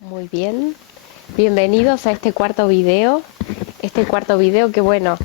Muy bien, bienvenidos a este cuarto video. Que bueno,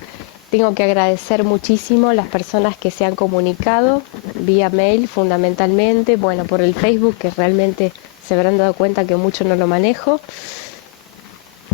tengo que agradecer muchísimo las personas que se han comunicado vía mail fundamentalmente, bueno, por el Facebook, que realmente se habrán dado cuenta que mucho no lo manejo.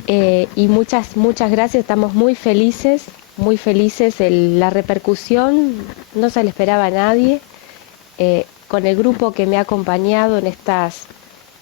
Y muchas gracias, estamos muy felices, la repercusión no se le esperaba a nadie. Con el grupo que me ha acompañado en estas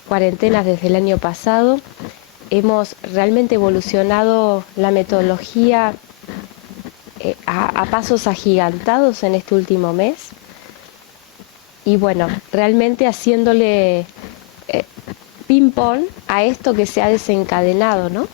cuarentenas desde el año pasado, hemos realmente evolucionado la metodología a pasos agigantados en este último mes. Y bueno, realmente haciéndole ping-pong a esto que se ha desencadenado, ¿no?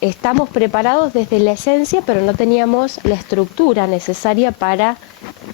Estamos preparados desde la esencia, pero no teníamos la estructura necesaria para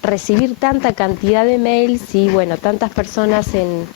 recibir tanta cantidad de mails y bueno, tantas personas en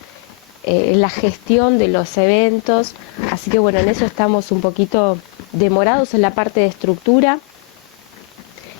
la gestión de los eventos. Así que bueno, en eso estamos un poquito demorados en la parte de estructura.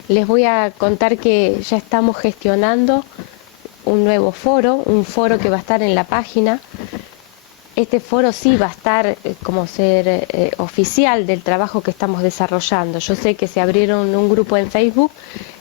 Les voy a contar que ya estamos gestionando un nuevo foro, un foro que va a estar en la página. Este foro sí va a estar como ser oficial del trabajo que estamos desarrollando. Yo sé que se abrieron un grupo en Facebook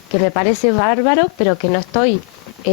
que me parece bárbaro, pero que no estoy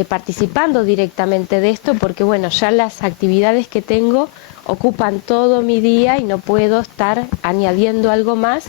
participando directamente de esto porque bueno, ya las actividades que tengo ocupan todo mi día y no puedo estar añadiendo algo más.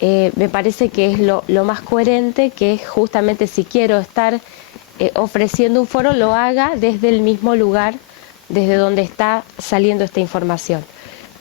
Me parece que es lo más coherente, que es justamente si quiero estar ofreciendo un foro, lo haga desde el mismo lugar desde donde está saliendo esta información.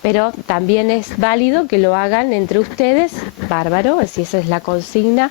Pero también es válido que lo hagan entre ustedes, bárbaro, si esa es la consigna,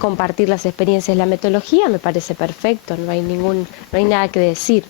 compartir las experiencias, la metodología, me parece perfecto, no hay nada que decir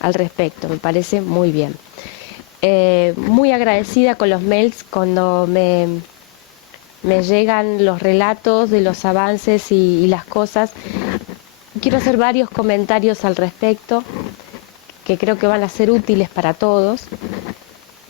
al respecto, me parece muy bien. Muy agradecida con los mails cuando me llegan los relatos de los avances y las cosas. Quiero hacer varios comentarios al respecto que creo que van a ser útiles para todos.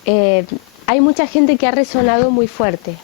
Hay mucha gente que ha resonado muy fuerte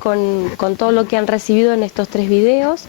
con todo lo que han recibido en estos 3 videos,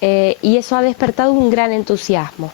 y eso ha despertado un gran entusiasmo.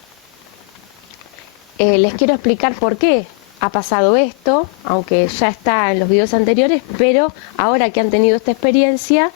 Les quiero explicar por qué ha pasado esto, aunque ya está en los videos anteriores, pero ahora que han tenido esta experiencia,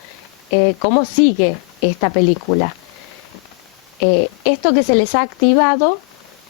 cómo sigue esta película. Esto que se les ha activado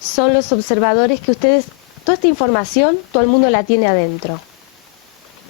son los observadores que ustedes, toda esta información, todo el mundo la tiene adentro.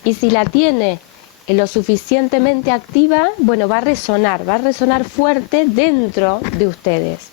Y si la tiene lo suficientemente activa, bueno, va a resonar fuerte dentro de ustedes.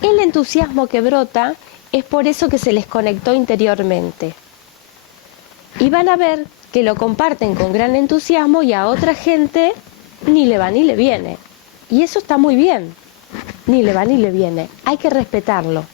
El entusiasmo que brota es por eso que se les conectó interiormente. Y van a ver que lo comparten con gran entusiasmo y a otra gente ni le va ni le viene. Y eso está muy bien, ni le va ni le viene, hay que respetarlo.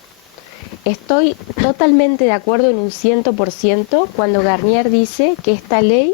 Estoy totalmente de acuerdo en un 100% cuando Garnier dice que esta ley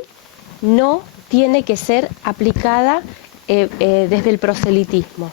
no tiene que ser aplicada desde el proselitismo.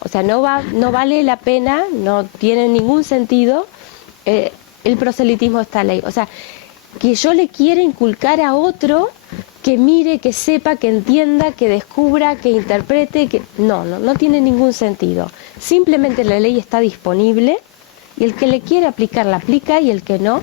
O sea, no vale la pena, no tiene ningún sentido el proselitismo de esta ley. O sea, que yo le quiera inculcar a otro que mire, que sepa, que entienda, que descubra, que interprete, que no tiene ningún sentido. Simplemente la ley está disponible y el que le quiere aplicar la aplica y el que no,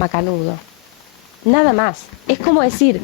macanudo. Nada más. Es como decir,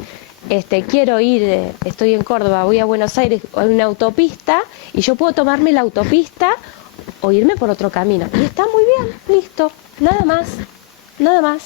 quiero ir, estoy en Córdoba, voy a Buenos Aires, hay una autopista y yo puedo tomarme la autopista o irme por otro camino. Y está muy bien, listo, nada más, nada más.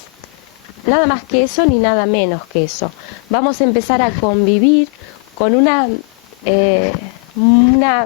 Nada más que eso ni nada menos que eso. Vamos a empezar a convivir con unas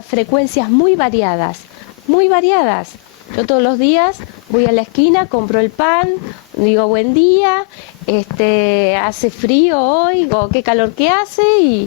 frecuencias muy variadas, muy variadas. Yo todos los días voy a la esquina, compro el pan, digo buen día, hace frío hoy, o qué calor que hace y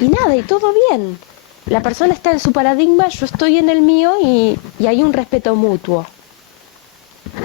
nada, y todo bien. La persona está en su paradigma, yo estoy en el mío y hay un respeto mutuo.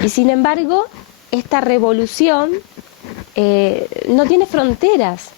Y sin embargo, esta revolución no tiene fronteras.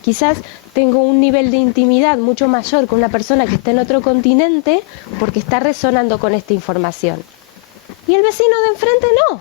Quizás tengo un nivel de intimidad mucho mayor con una persona que está en otro continente porque está resonando con esta información. Y el vecino de enfrente no.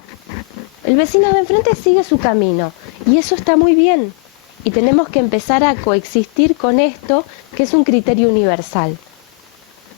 El vecino de enfrente sigue su camino. Y eso está muy bien. Y tenemos que empezar a coexistir con esto, que es un criterio universal.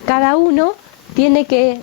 Cada uno tiene que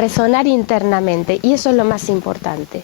resonar internamente, y eso es lo más importante.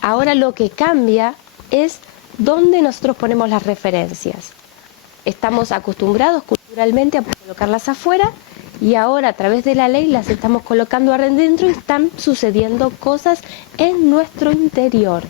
Ahora lo que cambia es dónde nosotros ponemos las referencias. Estamos acostumbrados culturalmente a colocarlas afuera, y ahora a través de la ley las estamos colocando adentro y están sucediendo cosas en nuestro interior.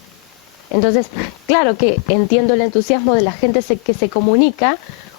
Entonces, claro que entiendo el entusiasmo de la gente que se comunica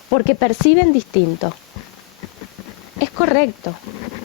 porque perciben distinto. Es correcto,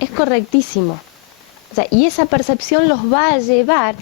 es correctísimo. O sea, y esa percepción los va a llevar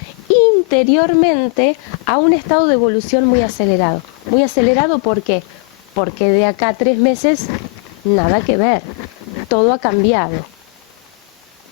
interiormente a un estado de evolución muy acelerado. Muy acelerado, ¿por qué? Porque de acá a 3 meses, nada que ver. Todo ha cambiado.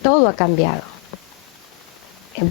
Todo ha cambiado.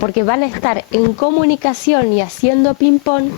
Porque van a estar en comunicación y haciendo ping-pong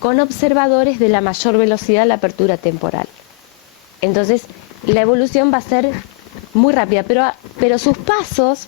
con observadores de la mayor velocidad de la apertura temporal. Entonces, la evolución va a ser muy rápida, pero sus pasos,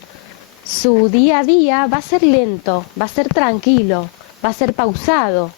su día a día va a ser lento, va a ser tranquilo, va a ser pausado,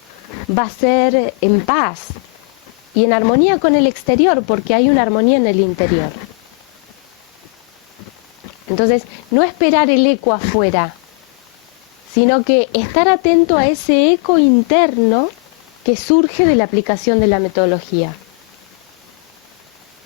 va a ser en paz y en armonía con el exterior, porque hay una armonía en el interior. Entonces, no esperar el eco afuera, sino que estar atento a ese eco interno que surge de la aplicación de la metodología.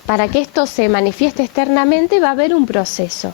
Para que esto se manifieste externamente va a haber un proceso.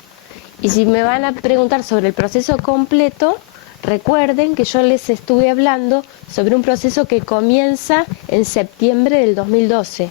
Y si me van a preguntar sobre el proceso completo, recuerden que yo les estuve hablando sobre un proceso que comienza en septiembre del 2012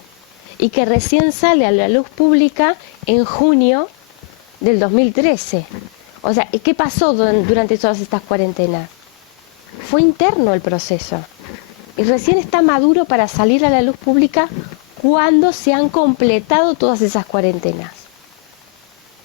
y que recién sale a la luz pública en junio del 2013. O sea, ¿qué pasó durante todas estas cuarentenas? Fue interno el proceso. Y recién está maduro para salir a la luz pública cuando se han completado todas esas cuarentenas.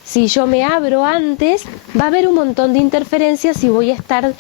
Si yo me abro antes, va a haber un montón de interferencias y voy a estar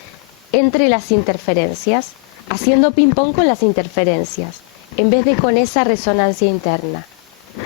entre las interferencias, haciendo ping-pong con las interferencias, en vez de con esa resonancia interna.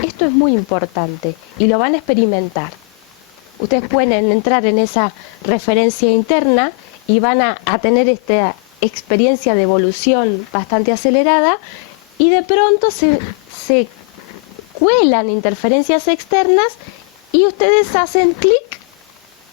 Esto es muy importante y lo van a experimentar. Ustedes pueden entrar en esa referencia interna y van a tener esta experiencia de evolución bastante acelerada, y de pronto se cuelan interferencias externas y ustedes hacen clic,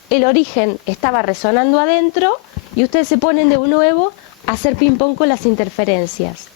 el origen estaba resonando adentro y ustedes se ponen de nuevo a hacer ping-pong con las interferencias.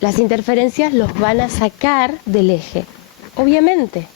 Las interferencias los van a sacar del eje, obviamente,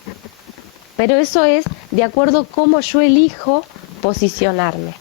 pero eso es de acuerdo a cómo yo elijo posicionarme.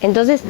Entonces,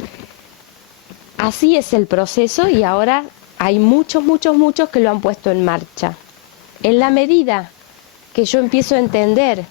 así es el proceso, y ahora hay muchos que lo han puesto en marcha. En la medida que yo empiezo a entender,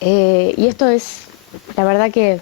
y esto es, la verdad que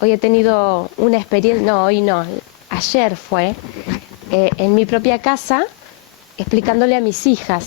hoy he tenido una experiencia, no, hoy no, ayer fue, en mi propia casa, explicándole a mis hijas.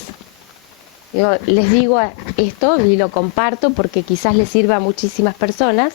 Les digo esto y lo comparto porque quizás les sirva a muchísimas personas.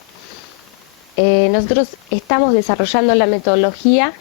Nosotros estamos desarrollando la metodología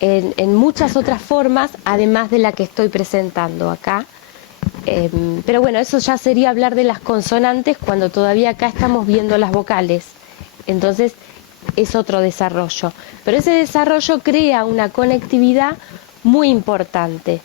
en muchas otras formas, además de la que estoy presentando acá. Pero bueno, eso ya sería hablar de las consonantes cuando todavía acá estamos viendo las vocales. Entonces es otro desarrollo. Pero ese desarrollo crea una conectividad muy importante.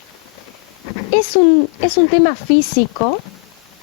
Es un tema físico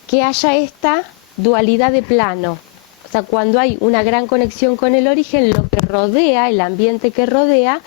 que haya esta dualidad de plano. O sea, cuando hay una gran conexión con el origen, lo que rodea, el ambiente que rodea,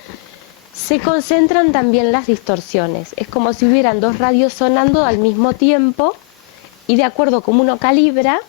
se concentran también las distorsiones. Es como si hubieran dos radios sonando al mismo tiempo, y de acuerdo como uno calibra,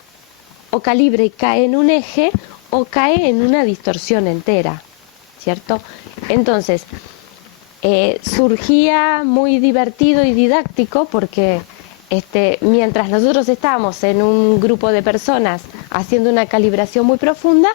o calibra y cae en un eje, o cae en una distorsión entera, ¿cierto? Entonces, surgía muy divertido y didáctico porque mientras nosotros estábamos en un grupo de personas haciendo una calibración muy profunda,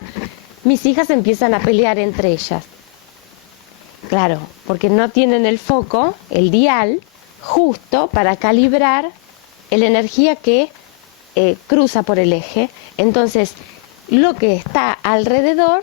mis hijas empiezan a pelear entre ellas. Claro, porque no tienen el foco, el dial, justo para calibrar la energía que cruza por el eje. Entonces, lo que está alrededor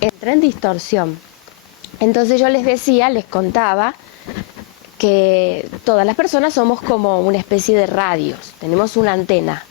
entra en distorsión. Entonces yo les contaba que todas las personas somos como una especie de radios. Tenemos una antena,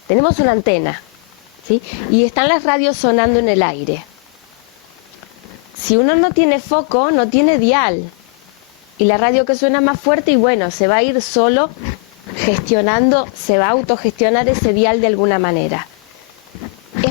¿sí? Y están las radios sonando en el aire. Si uno no tiene foco, no tiene dial. Y la radio que suena más fuerte, y bueno, se va a ir solo gestionando, se va a autogestionar ese dial de alguna manera.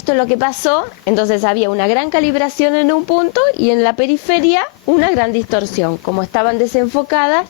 esto es lo que pasó. Entonces había una gran calibración en un punto y en la periferia una gran distorsión. Como estaban desenfocadas,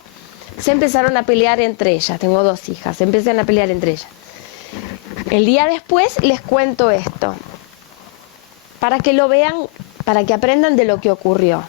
se empezaron a pelear entre ellas. Tengo 2 hijas, se empiezan a pelear entre ellas. El día después les cuento esto, para que lo vean, para que aprendan de lo que ocurrió.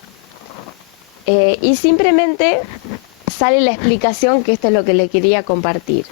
Y simplemente sale la explicación, que esto es lo que le quería compartir.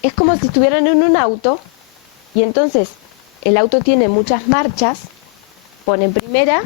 Es como si estuvieran en un auto, y entonces el auto tiene muchas marchas, ponen primera,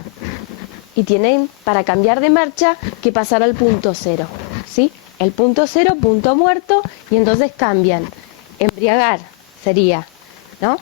y tienen para cambiar de marcha que pasar al punto 0, ¿sí? El punto 0, punto muerto, y entonces cambian. Embriagar sería, ¿no?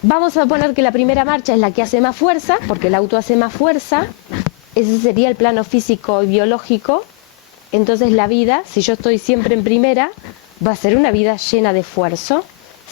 Vamos a poner que la primera marcha es la que hace más fuerza, porque el auto hace más fuerza. Ese sería el plano físico y biológico. Entonces la vida, si yo estoy siempre en primera, va a ser una vida llena de esfuerzo.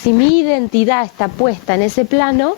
Si mi identidad está puesta en ese plano,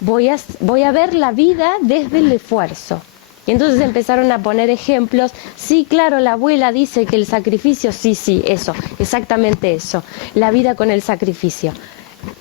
voy a ver la vida desde el esfuerzo. Y entonces empezaron a poner ejemplos. Sí, claro, la abuela dice que el sacrificio, sí, eso, exactamente eso. La vida con el sacrificio.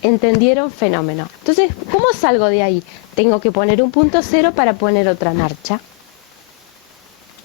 ¿Entendieron? Fenómeno. Entonces, ¿cómo salgo de ahí? Tengo que poner un punto 0 para poner otra marcha.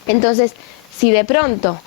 Entonces, si de pronto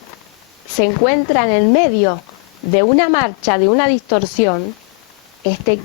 se encuentran en medio de una marcha, de una distorsión,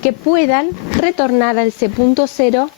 que puedan retornar a ese punto 0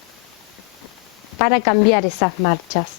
para cambiar esas marchas.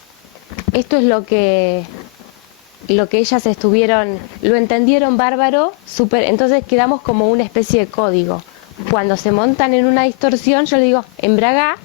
Esto es lo que ellas lo entendieron bárbaro, entonces quedamos como una especie de código. Cuando se montan en una distorsión, yo le digo, embragá,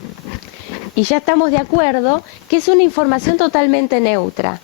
y ya estamos de acuerdo que es una información totalmente neutra.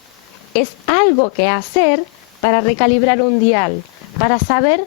Es algo que hacer para recalibrar un dial, para saber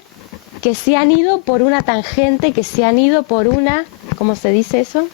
que se han ido por una tangente, que se han ido por una, ¿cómo se dice eso?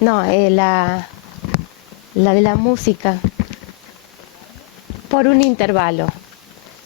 No, la de la música. Por un intervalo.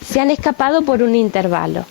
Se han escapado por un intervalo.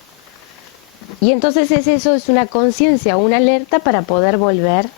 Y entonces eso es una conciencia, una alerta para poder volver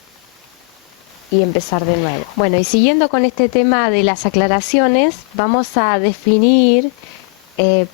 y empezar de nuevo. Bueno, y siguiendo con este tema de las aclaraciones, vamos a definir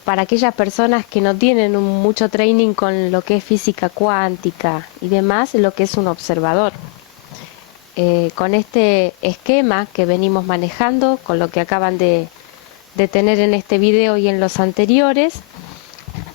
para aquellas personas que no tienen mucho training con lo que es física cuántica y demás, lo que es un observador. Con este esquema que venimos manejando, con lo que acaban de tener en este video y en los anteriores,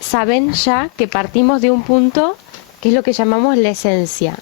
saben ya que partimos de un punto que es lo que llamamos la esencia,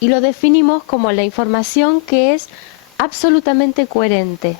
y lo definimos como la información que es absolutamente coherente.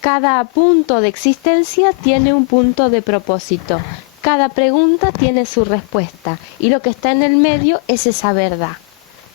Cada punto de existencia tiene un punto de propósito. Cada pregunta tiene su respuesta, y lo que está en el medio es esa verdad,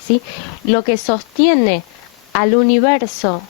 ¿sí? Lo que sostiene al universo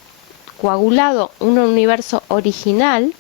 coagulado, un universo original,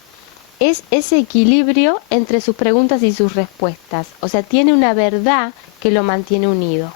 es ese equilibrio entre sus preguntas y sus respuestas. O sea, tiene una verdad que lo mantiene unido.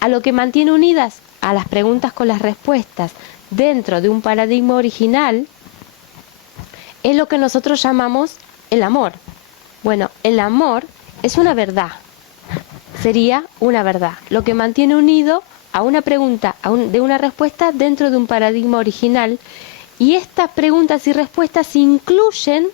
A lo que mantiene unidas a las preguntas con las respuestas dentro de un paradigma original es lo que nosotros llamamos el amor. Bueno, el amor es una verdad, sería una verdad, lo que mantiene unido a una pregunta, de una respuesta dentro de un paradigma original, y estas preguntas y respuestas incluyen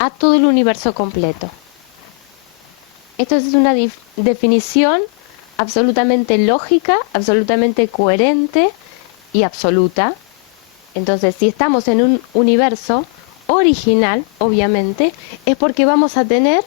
a todo el universo completo. Esto es una definición absolutamente lógica, absolutamente coherente y absoluta. Entonces, si estamos en un universo original, obviamente, es porque vamos a tener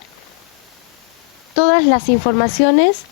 todas las informaciones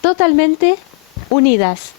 totalmente unidas,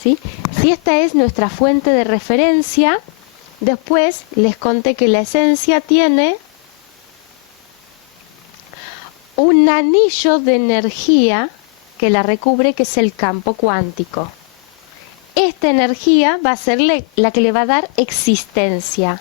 ¿sí? Si esta es nuestra fuente de referencia, después les conté que la esencia tiene un anillo de energía que la recubre, que es el campo cuántico. Esta energía va a ser la que le va a dar existencia.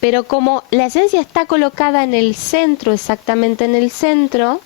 Pero como la esencia está colocada en el centro, exactamente en el centro,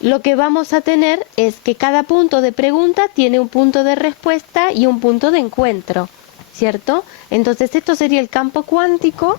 lo que vamos a tener es que cada punto de pregunta tiene un punto de respuesta y un punto de encuentro, ¿cierto? Entonces esto sería el campo cuántico,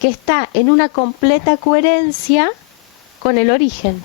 que está en una completa coherencia con el origen,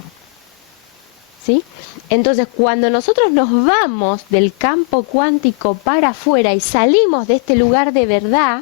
¿sí? Entonces, cuando nosotros nos vamos del campo cuántico para afuera y salimos de este lugar de verdad,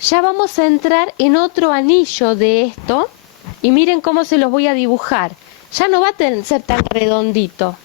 ya vamos a entrar en otro anillo de esto, y miren cómo se los voy a dibujar. ya no va a ser tan redondito.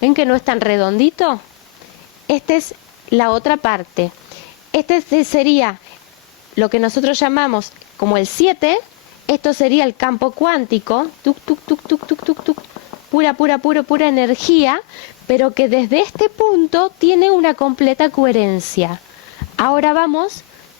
¿Ven que no es tan redondito? Esta es la otra parte. Este sería lo que nosotros llamamos como el 7. Esto sería el campo cuántico, tuc, tuc, tuc, tuc, tuc, tuc, tuc, pura energía, pero que desde este punto tiene una completa coherencia. Ahora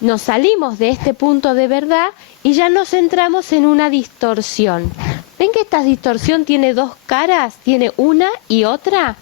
nos salimos de este punto de verdad y ya nos centramos en una distorsión. ¿Ven que esta distorsión tiene dos caras? Tiene una y otra,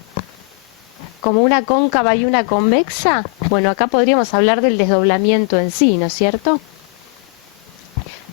como una cóncava y una convexa. Bueno, acá podríamos hablar del desdoblamiento en sí, ¿no es cierto?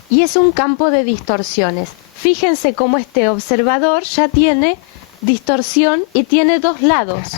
Y es un campo de distorsiones. Fíjense cómo este observador ya tiene distorsión y tiene dos lados,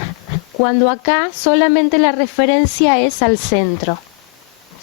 cuando acá solamente la referencia es al centro,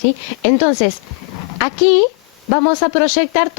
¿sí? Entonces, aquí vamos a proyectar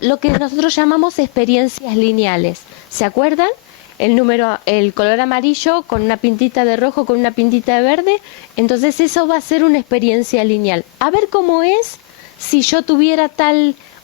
lo que nosotros llamamos experiencias lineales. ¿Se acuerdan? El color amarillo con una pintita de rojo, con una pintita de verde. Entonces eso va a ser una experiencia lineal. A ver cómo es si yo tuviera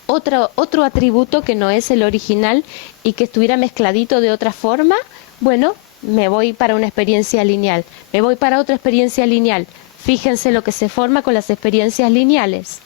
otro atributo que no es el original y que estuviera mezcladito de otra forma. Bueno, me voy para una experiencia lineal, me voy para otra experiencia lineal. Fíjense lo que se forma con las experiencias lineales.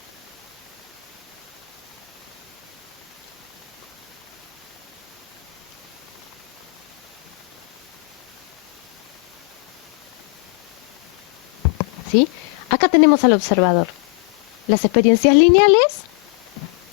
¿Sí? Acá tenemos al observador, las experiencias lineales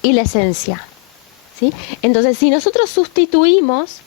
y la esencia, ¿sí? Entonces, si nosotros sustituimos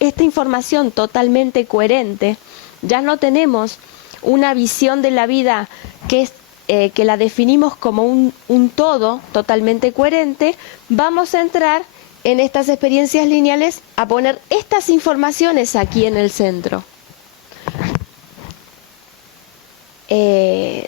esta información totalmente coherente, ya no tenemos una visión de la vida que la definimos como un todo totalmente coherente. Vamos a entrar en estas experiencias lineales a poner estas informaciones aquí en el centro.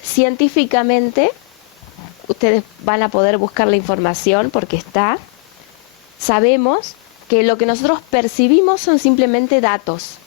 Científicamente, ustedes van a poder buscar la información porque sabemos que lo que nosotros percibimos son simplemente datos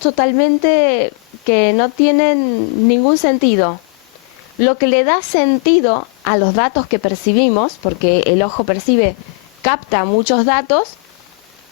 totalmente que no tienen ningún sentido. Lo que le da sentido a los datos que percibimos, porque el ojo capta muchos datos,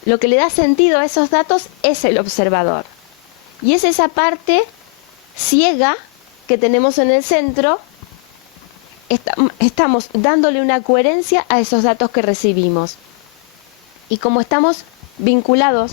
lo que le da sentido a esos datos es el observador. Y es esa parte ciega que tenemos en el centro. Estamos dándole una coherencia a esos datos que recibimos. Y como estamos vinculados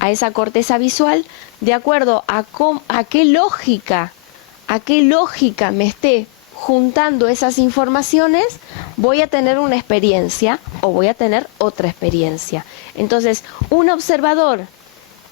a esa corteza visual, de acuerdo a qué lógica me esté juntando esas informaciones, voy a tener una experiencia o voy a tener otra experiencia. Entonces, un observador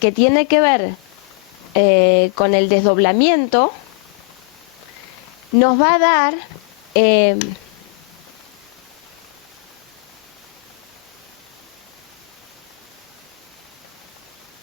que tiene que ver con el desdoblamiento nos va a dar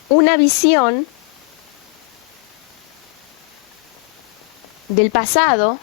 una visión del pasado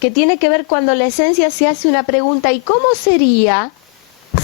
que tiene que ver cuando la esencia se hace una pregunta: ¿y cómo sería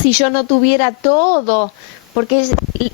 si yo no tuviera todo? Porque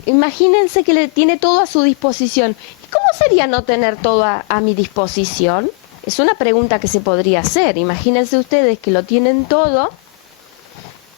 imagínense que le tiene todo a su disposición. ¿Y cómo sería no tener todo a mi disposición? Es una pregunta que se podría hacer. Imagínense ustedes que lo tienen todo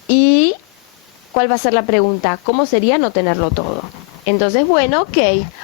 y ¿cuál va a ser la pregunta? ¿Cómo sería no tenerlo todo? Entonces, bueno, ok,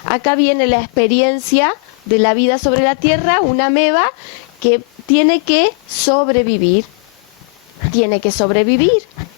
acá viene la experiencia de la vida sobre la Tierra, una ameba que tiene que sobrevivir.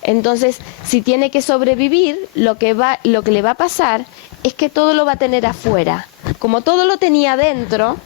Entonces, si tiene que sobrevivir, lo que le va a pasar es que todo lo va a tener afuera. Como todo lo tenía dentro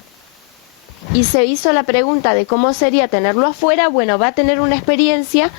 y se hizo la pregunta de cómo sería tenerlo afuera, bueno, va a tener una experiencia,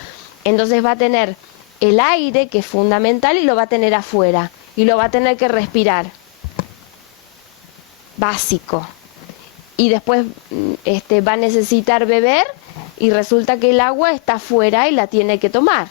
entonces va a tener el aire, que es fundamental, y lo va a tener afuera, y lo va a tener que respirar. Básico. Y después va a necesitar beber, y resulta que el agua está afuera y la tiene que tomar.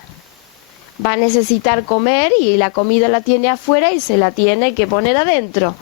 Va a necesitar comer y la comida la tiene afuera y se la tiene que poner adentro.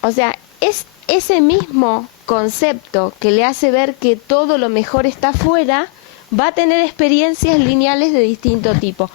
O sea, es ese mismo concepto que le hace ver que todo lo mejor está afuera, va a tener experiencias lineales de distinto tipo.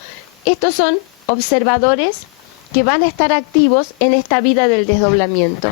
Estos son observadores que van a estar activos en esta vida del desdoblamiento.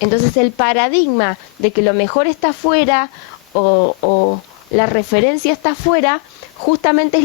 Entonces el paradigma de que lo mejor está afuera o la referencia está afuera, justamente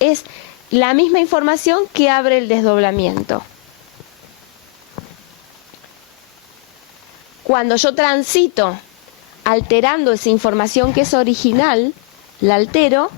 es la misma información que abre el desdoblamiento. Cuando yo transito alterando esa información que es original, la altero,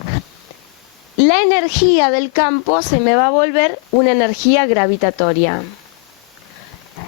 la energía del campo se me va a volver una energía gravitatoria.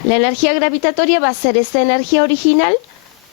La energía gravitatoria va a ser esa energía original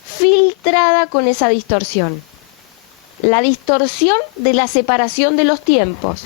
filtrada con esa distorsión. La distorsión de la separación de los tiempos.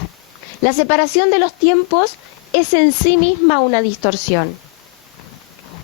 La separación de los tiempos es en sí misma una distorsión.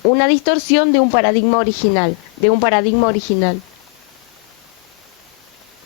Una distorsión de un paradigma original,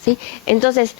¿Sí? Entonces,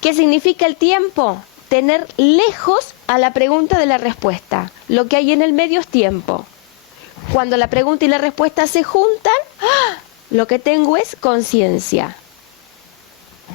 ¿qué significa el tiempo? Tener lejos a la pregunta de la respuesta. Lo que hay en el medio es tiempo. Cuando la pregunta y la respuesta se juntan, lo que tengo es conciencia.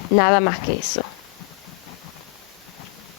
Nada más que eso.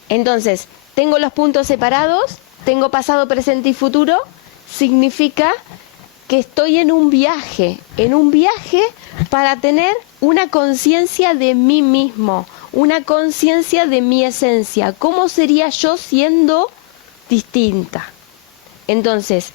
Entonces, tengo los puntos separados, tengo pasado, presente y futuro, significa que estoy en un viaje para tener una conciencia de mí mismo, una conciencia de mi esencia. ¿Cómo sería yo siendo distinta? Entonces,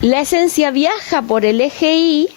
la esencia viaja por el eje Y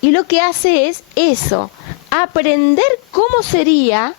y lo que hace es eso, aprender cómo sería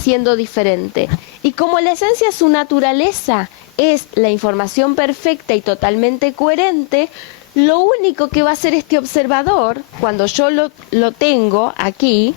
siendo diferente. Y como la esencia, su naturaleza es la información perfecta y totalmente coherente, lo único que va a hacer este observador, cuando yo lo tengo aquí,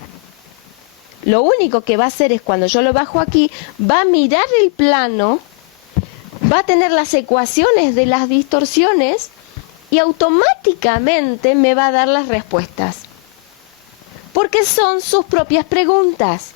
lo único que va a hacer es cuando yo lo bajo aquí, va a mirar el plano, va a tener las ecuaciones de las distorsiones y automáticamente me va a dar las respuestas. Porque son sus propias preguntas.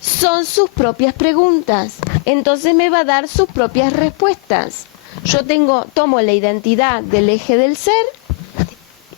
Son sus propias preguntas. Entonces me va a dar sus propias respuestas. Yo tomo la identidad del eje del ser,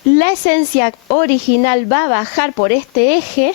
la esencia original va a bajar por este eje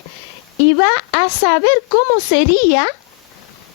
y va a saber cómo sería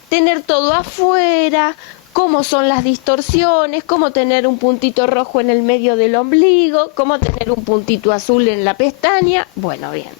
tener todo afuera, cómo son las distorsiones, cómo tener un puntito rojo en el medio del ombligo, cómo tener un puntito azul en la pestaña. Bueno, bien.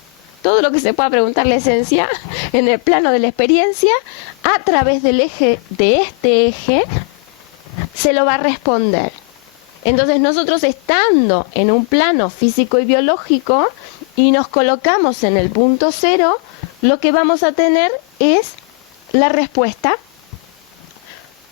Todo lo que se pueda preguntar la esencia en el plano de la experiencia, a través del eje, de este eje, se lo va a responder. Entonces nosotros, estando en un plano físico y biológico y nos colocamos en el punto cero, lo que vamos a tener es la respuesta,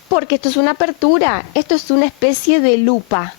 porque esto es una apertura, esto es una especie de lupa.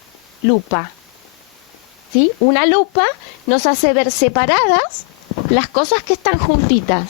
¿Sí? Una lupa nos hace ver separadas las cosas que están juntitas.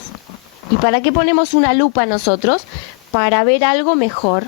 ¿Y para qué ponemos una lupa nosotros? Para ver algo mejor.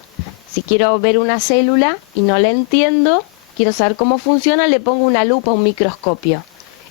Si quiero ver una célula y no la entiendo, quiero saber cómo funciona, le pongo una lupa, un microscopio.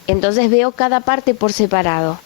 Entonces veo cada parte por separado.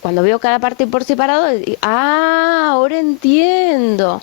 Cuando veo cada parte por separado, ahora entiendo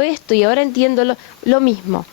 esto y ahora entiendo lo mismo.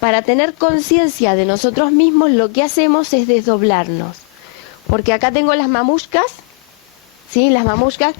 Para tener conciencia de nosotros mismos, lo que hacemos es desdoblarnos. Porque acá tengo las mamushkas, ¿sí? Las mamushkas.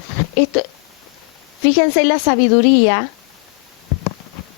Fíjense la sabiduría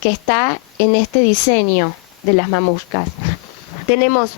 que está en este diseño de las mamushkas. Tenemos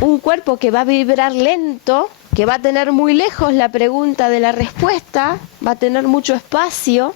un cuerpo que va a vibrar lento, que va a tener muy lejos la pregunta de la respuesta, va a tener mucho espacio.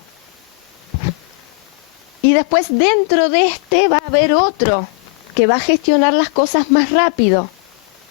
Y después dentro de este va a haber otro que va a gestionar las cosas más rápido,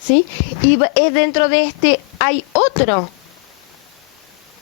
¿sí? Y dentro de este hay otro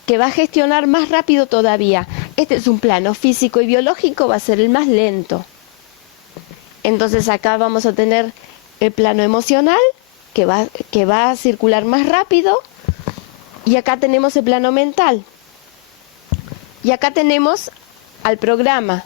que va a gestionar más rápido todavía. Este es un plano físico y biológico, va a ser el más lento. Entonces acá vamos a tener el plano emocional, que va a circular más rápido, y acá tenemos el plano mental. Y acá tenemos al programa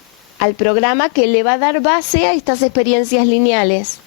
que le va a dar base a estas experiencias lineales.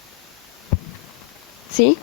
¿Sí?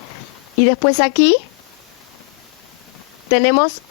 Y después aquí tenemos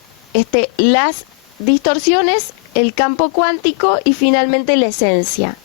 las distorsiones, el campo cuántico y finalmente la esencia.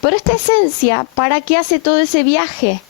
Pero esta esencia, ¿para qué hace todo ese viaje?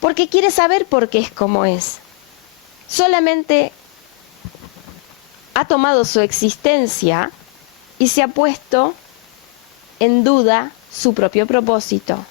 Porque quiere saber por qué es como es. Solamente ha tomado su existencia y se ha puesto en duda su propio propósito.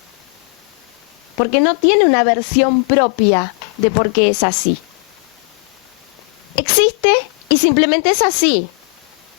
Porque no tiene una versión propia de por qué es así. existe y simplemente es así.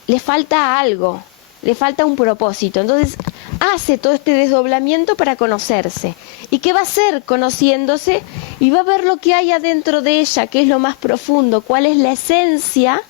Le falta algo, le falta un propósito. Entonces hace todo este desdoblamiento para conocerse. ¿Y qué va a hacer conociéndose? Y va a ver lo que hay adentro de ella, que es lo más profundo, cuál es la esencia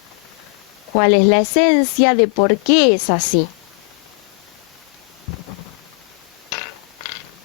de por qué es así.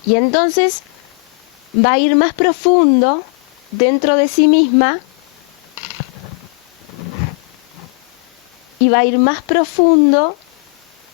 Y entonces va a ir más profundo dentro de sí misma y va a ir más profundo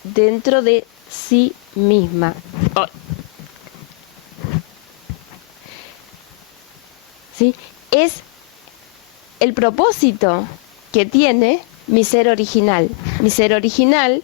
dentro de sí misma. ¿Sí? Es el propósito que tiene mi ser original. Mi ser original,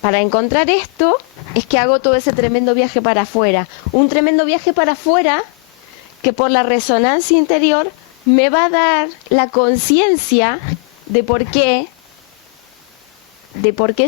para encontrar esto, es que hago todo ese tremendo viaje para afuera. Un tremendo viaje para afuera que por la resonancia interior me va a dar la conciencia de por qué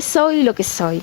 soy lo que soy.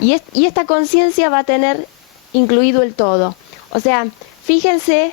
Y esta conciencia va a tener incluido el todo. O sea, fíjense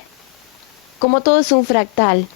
cómo todo es un fractal.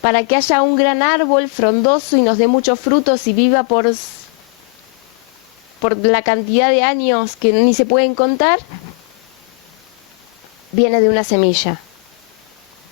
Para que haya un gran árbol frondoso y nos dé muchos frutos y viva por la cantidad de años que ni se pueden contar, viene de una semilla.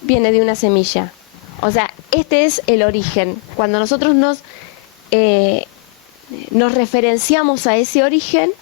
Viene de una semilla. O sea, este es el origen. Cuando nosotros nos referenciamos a ese origen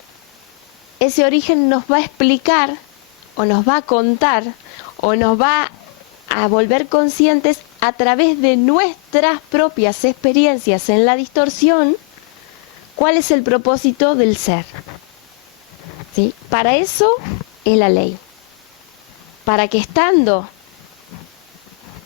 nos va a explicar, o nos va a contar, o nos va a volver conscientes a través de nuestras propias experiencias en la distorsión, cuál es el propósito del ser. ¿Sí? Para eso es la ley. Para que estando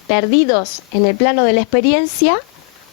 perdidos en el plano de la experiencia,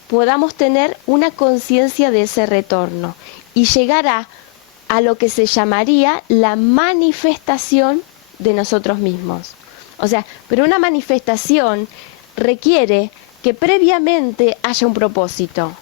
podamos tener una conciencia de ese retorno y llegar a lo que se llamaría la manifestación de nosotros mismos. O sea, pero una manifestación requiere que previamente haya un propósito.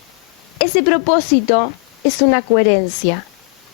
Ese propósito es una coherencia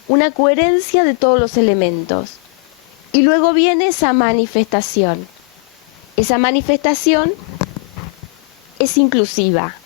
de todos los elementos. Y luego viene esa manifestación. Esa manifestación es inclusiva.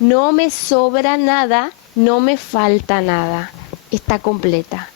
No me sobra nada, no me falta nada. Está completa.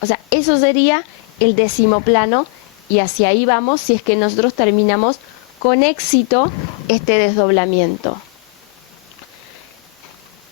O sea, eso sería el 10º plano y hacia ahí vamos si es que nosotros terminamos con éxito este desdoblamiento.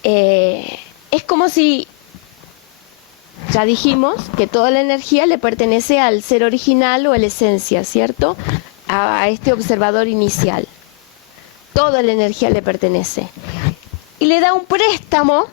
Es como si, ya dijimos que toda la energía le pertenece al ser original o a la esencia, ¿cierto? A este observador inicial. Toda la energía le pertenece. Y le da un préstamo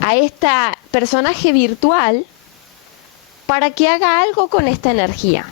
a este personaje virtual para que haga algo con esta energía.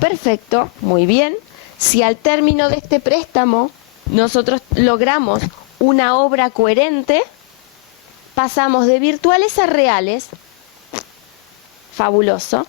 Perfecto, muy bien. Si al término de este préstamo nosotros logramos una obra coherente, pasamos de virtuales a reales. Fabuloso.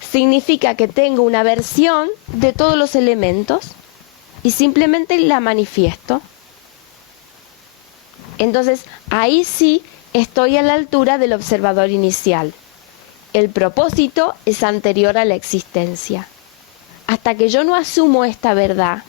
Significa que tengo una versión de todos los elementos y simplemente la manifiesto. Entonces, ahí sí estoy a la altura del observador inicial. El propósito es anterior a la existencia. Hasta que yo no asumo esta verdad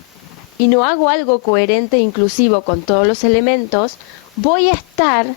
y no hago algo coherente e inclusivo con todos los elementos, voy a estar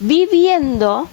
viviendo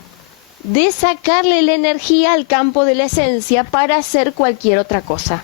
de sacarle la energía al campo de la esencia para hacer cualquier otra cosa.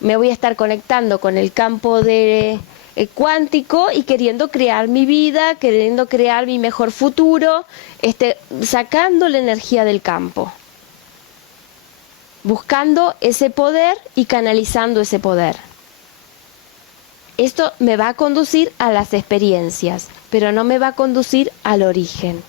Me voy a estar conectando con el campo cuántico y queriendo crear mi vida, queriendo crear mi mejor futuro, sacando la energía del campo, buscando ese poder y canalizando ese poder. Esto me va a conducir a las experiencias, pero no me va a conducir al origen.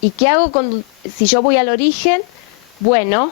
¿Y qué hago si yo voy al origen? Bueno,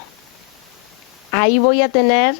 ahí voy a tener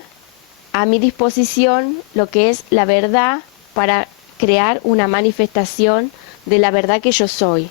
a mi disposición lo que es la verdad para crear una manifestación de la verdad que yo soy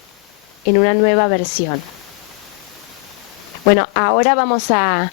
en una nueva versión. Bueno, ahora vamos a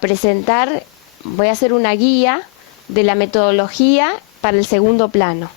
presentar, voy a hacer una guía de la metodología para el 2º plano.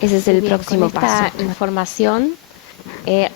Ese es el próximo paso. Esta información,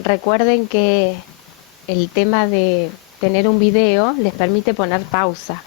recuerden que el tema de tener un video les permite poner pausa.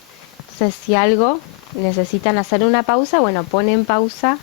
Entonces, si algo necesitan hacer una pausa, bueno, ponen pausa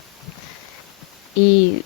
y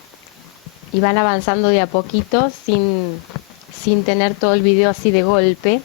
van avanzando de a poquito sin tener todo el video así de golpe.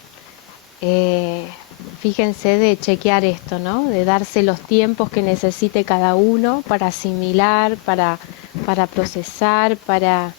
Fíjense de chequear esto, ¿no? De darse los tiempos que necesite cada uno para asimilar, para procesar, para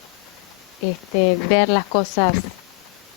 ver las cosas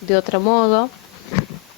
de otro modo.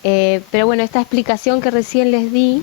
Pero bueno, esta explicación que recién les di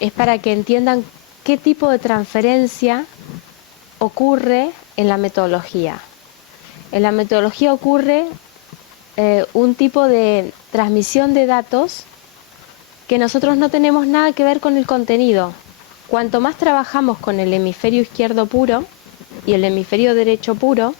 es para que entiendan qué tipo de transferencia ocurre en la metodología. En la metodología ocurre un tipo de transmisión de datos que nosotros no tenemos nada que ver con el contenido. Cuanto más trabajamos con el hemisferio izquierdo puro y el hemisferio derecho puro,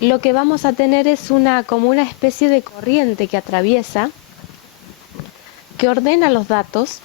lo que vamos a tener es como una especie de corriente que atraviesa, que ordena los datos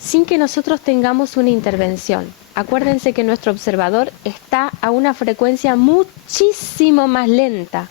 sin que nosotros tengamos una intervención. Acuérdense que nuestro observador está a una frecuencia muchísimo más lenta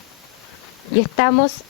y estamos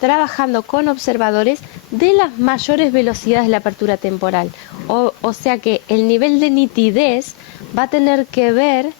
trabajando con observadores de las mayores velocidades de la apertura temporal. O sea que el nivel de nitidez va a tener que ver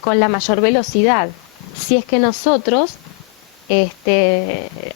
con la mayor velocidad, si es que nosotros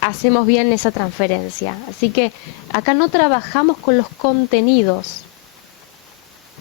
hacemos bien esa transferencia. Así que acá no trabajamos con los contenidos,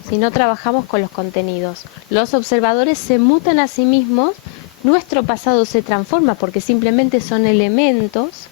sino trabajamos con los contenidos. Los observadores se mutan a sí mismos, nuestro pasado se transforma porque simplemente son elementos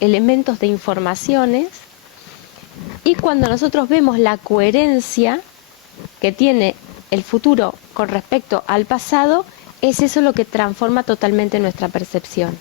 de informaciones, y cuando nosotros vemos la coherencia que tiene el futuro con respecto al pasado, es eso lo que transforma totalmente nuestra percepción,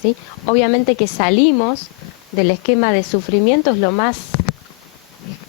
¿sí? Obviamente que salimos del esquema de sufrimiento, es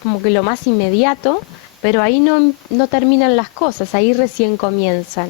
como que lo más inmediato, pero ahí no terminan las cosas, ahí recién comienzan.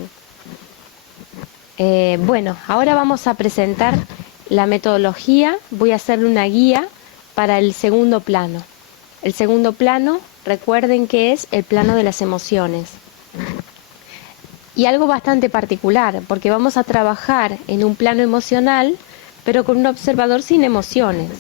Bueno, ahora vamos a presentar la metodología, voy a hacer una guía para el segundo plano. El segundo plano, recuerden que es el plano de las emociones. Y algo bastante particular, porque vamos a trabajar en un plano emocional, pero con un observador sin emociones.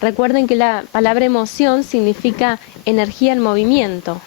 Recuerden que la palabra emoción significa energía en movimiento.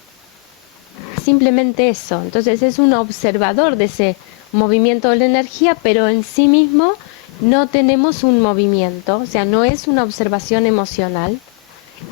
Simplemente eso. Entonces es un observador de ese movimiento de la energía, pero en sí mismo no tenemos un movimiento, o sea, no es una observación emocional.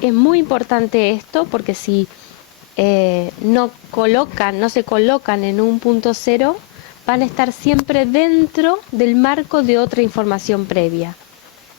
Es muy importante esto porque si no se colocan en un punto cero, van a estar siempre dentro del marco de otra información previa,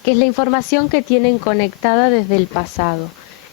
que es la información que tienen conectada desde el pasado.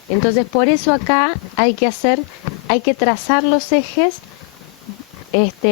Entonces, por eso acá hay que trazar los ejes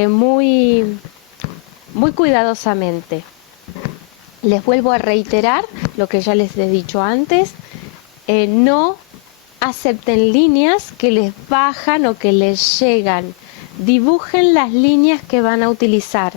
muy cuidadosamente. Les vuelvo a reiterar lo que ya les he dicho antes, no acepten líneas que les bajan o que les llegan. Dibujen las líneas que van a utilizar,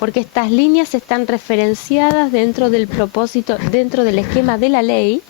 porque estas líneas están referenciadas dentro del propósito, dentro del esquema de la ley,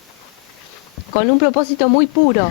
con un propósito muy puro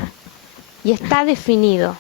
y está definido.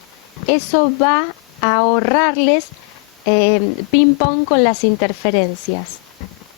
Eso va a ahorrarles ping-pong con las interferencias,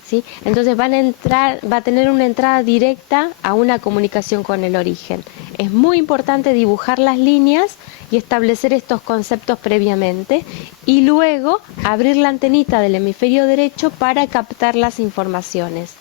¿sí? Entonces va a tener una entrada directa a una comunicación con el origen. Es muy importante dibujar las líneas y establecer estos conceptos previamente y luego abrir la antenita del hemisferio derecho para captar las informaciones.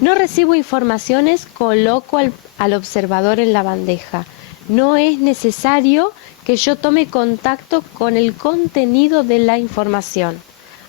No recibo informaciones, coloco al observador en la bandeja. No es necesario que yo tome contacto con el contenido de la información.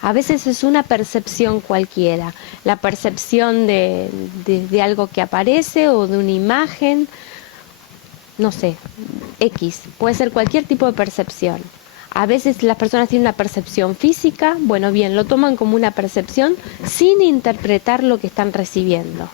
A veces es una percepción cualquiera, la percepción de algo que aparece o de una imagen, no sé, X, puede ser cualquier tipo de percepción. A veces las personas tienen una percepción física, bueno, bien, lo toman como una percepción sin interpretar lo que están recibiendo.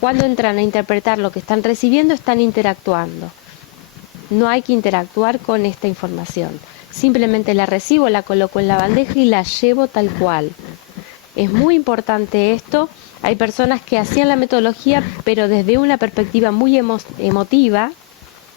Cuando entran a interpretar lo que están recibiendo, están interactuando. No hay que interactuar con esta información. Simplemente la recibo, la coloco en la bandeja y la llevo tal cual. Es muy importante esto. Hay personas que hacían la metodología, pero desde una perspectiva muy emotiva.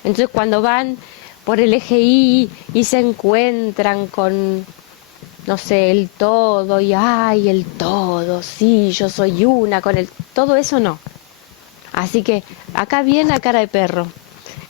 Entonces, cuando van por el eje Y y se encuentran con, no sé, el todo, y ¡ay, el todo! Sí, yo soy una con el... Todo eso no. Así que acá viene a cara de perro.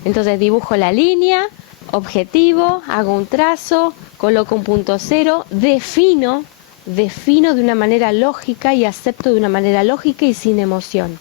Entonces dibujo la línea, objetivo, hago un trazo, coloco un punto cero, defino de una manera lógica y acepto de una manera lógica y sin emoción.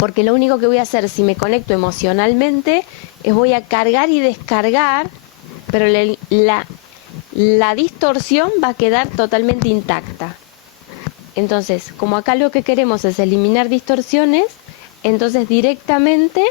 Porque lo único que voy a hacer si me conecto emocionalmente es voy a cargar y descargar, pero la distorsión va a quedar totalmente intacta. Entonces, como acá lo que queremos es eliminar distorsiones, entonces directamente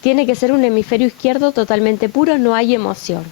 tiene que ser un hemisferio izquierdo totalmente puro, no hay emoción.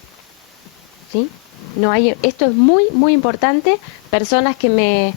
¿Sí? Esto es muy, muy importante. Personas que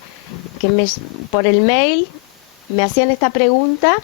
por el mail me hacían esta pregunta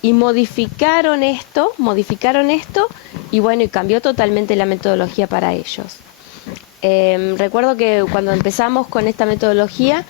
y modificaron esto, y bueno, y cambió totalmente la metodología para ellos. Recuerdo que cuando empezamos con esta metodología,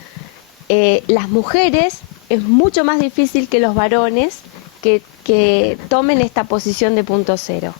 las mujeres es mucho más difícil que los varones que tomen esta posición de punto cero.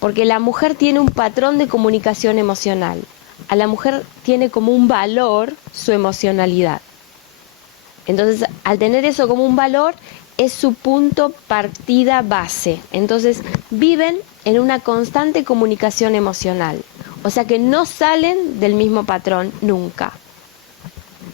Porque la mujer tiene un patrón de comunicación emocional. A la mujer tiene como un valor su emocionalidad. Entonces, al tener eso como un valor, es su punto partida base. Entonces, viven en una constante comunicación emocional. O sea que no salen del mismo patrón nunca.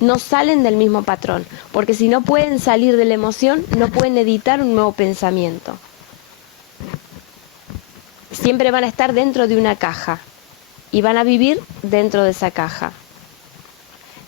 No salen del mismo patrón. Porque si no pueden salir de la emoción, no pueden editar un nuevo pensamiento. Siempre van a estar dentro de una caja. Y van a vivir dentro de esa caja.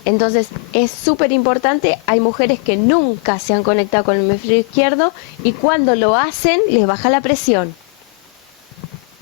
Entonces es súper importante, hay mujeres que nunca se han conectado con el hemisferio izquierdo y cuando lo hacen les baja la presión.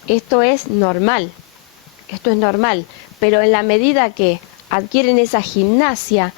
Esto es normal, pero en la medida que adquieren esa gimnasia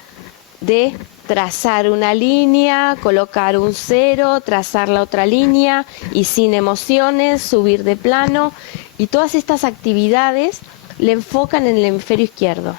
de trazar una línea, colocar un cero, trazar la otra línea y sin emociones, subir de plano y todas estas actividades le enfocan en el hemisferio izquierdo.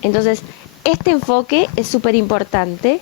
Entonces, este enfoque es súper importante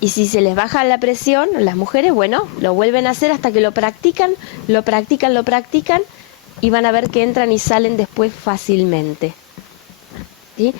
y si se les baja la presión, las mujeres, bueno, lo vuelven a hacer hasta que lo practican y van a ver que entran y salen después fácilmente. ¿Sí?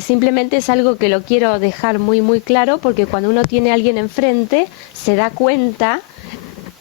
Simplemente es algo que lo quiero dejar muy, muy claro porque cuando uno tiene a alguien enfrente, se da cuenta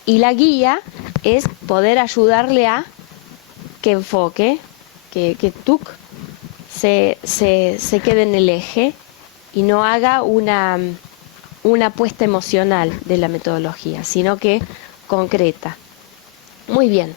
y la guía es poder ayudarle a que enfoque, que se quede en el eje y no haga una apuesta emocional de la metodología, sino que concreta. Muy bien,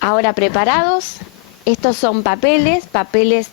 ahora preparados, estos son papeles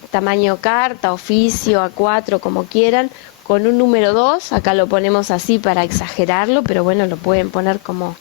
tamaño carta, oficio, A4, como quieran, con un número 2, acá lo ponemos así para exagerarlo, pero bueno, lo pueden poner como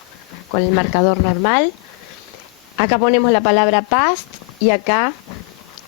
con el marcador normal. Acá ponemos la palabra past y acá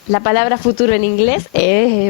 la palabra futuro en inglés,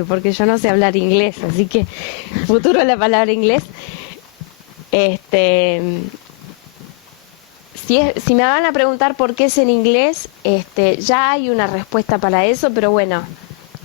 porque yo no sé hablar inglés, así que futuro es la palabra inglés. Si me van a preguntar por qué es en inglés, ya hay una respuesta para eso, pero bueno,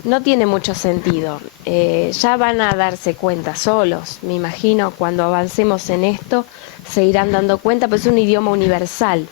no tiene mucho sentido. Ya van a darse cuenta solos, me imagino, cuando avancemos en esto, se irán dando cuenta, pues es un idioma universal.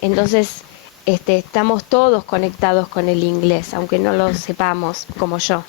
Entonces, estamos todos conectados con el inglés, aunque no lo sepamos, como yo,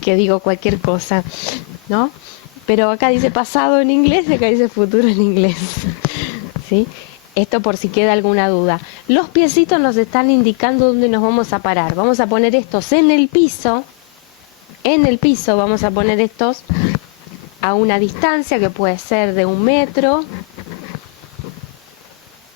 que digo cualquier cosa, ¿no? Pero acá dice pasado en inglés, acá dice futuro en inglés, ¿sí? Esto por si queda alguna duda. Los piecitos nos están indicando dónde nos vamos a parar. Vamos a poner estos en el piso vamos a poner estos a una distancia que puede ser de 1 metro.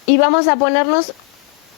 Y vamos a ponernos,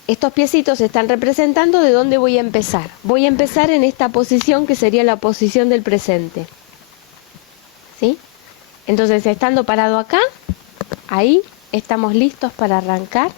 estos piecitos están representando de dónde voy a empezar. Voy a empezar en esta posición que sería la posición del presente. ¿Sí? Entonces, estando parado acá, ahí estamos listos para arrancar.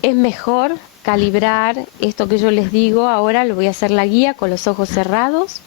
Es mejor calibrar esto que yo les digo. Ahora lo voy a hacer la guía con los ojos cerrados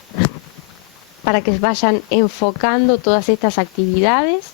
para que vayan enfocando todas estas actividades.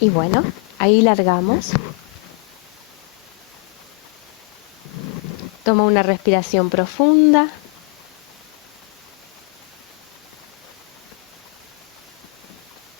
Y bueno, ahí largamos. Toma una respiración profunda.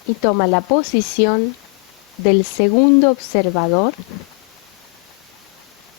Y toma la posición del segundo observador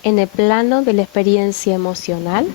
en el plano de la experiencia emocional.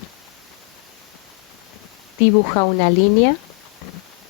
Dibuja una línea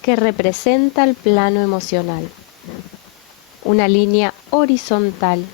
que representa el plano emocional. una línea horizontal.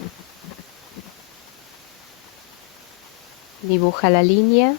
Dibuja la línea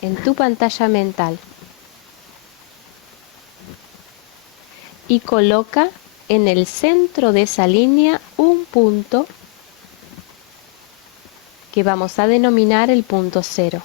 en tu pantalla mental y coloca en el centro de esa línea un punto que vamos a denominar el punto cero.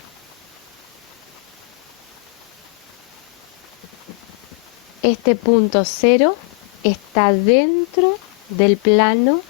Este punto cero está dentro del plano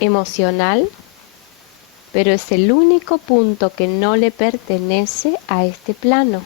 emocional, pero es el único punto que no le pertenece a este plano.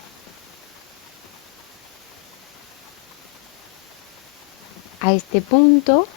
A este punto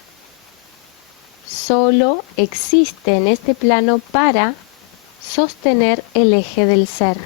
solo existe en este plano para sostener el eje del ser.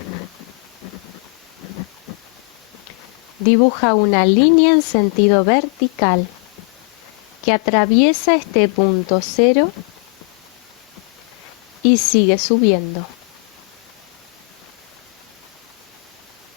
Dibuja una línea en sentido vertical que atraviesa este punto cero y sigue subiendo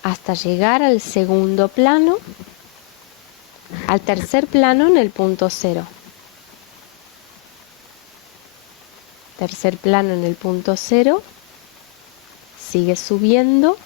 hasta llegar al segundo plano, al tercer plano en el punto cero. Tercer plano en el punto cero, sigue subiendo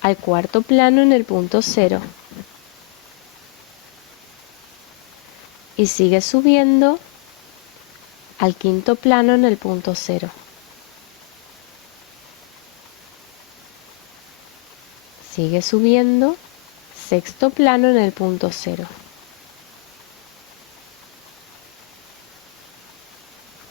al cuarto plano en el punto cero y sigue subiendo al quinto plano en el punto cero. Sigue subiendo, sexto plano en el punto cero.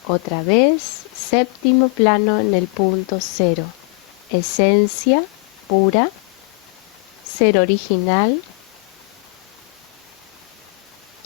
Otra vez, séptimo plano en el punto cero. Esencia pura, ser original,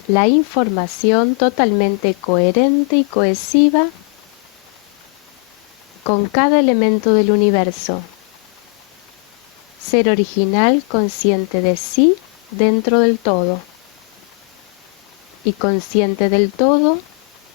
la información totalmente coherente y cohesiva con cada elemento del universo. Ser original consciente de sí dentro del todo y consciente del todo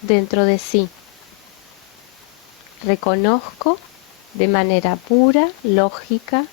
dentro de sí. Reconozco de manera pura, lógica,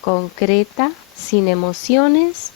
concreta, sin emociones,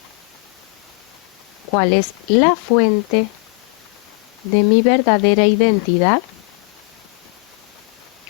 cuál es la fuente de mi verdadera identidad.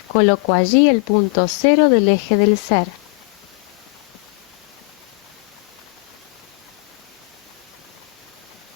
Coloco allí el punto cero del eje del ser.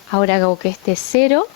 Ahora hago que este cero,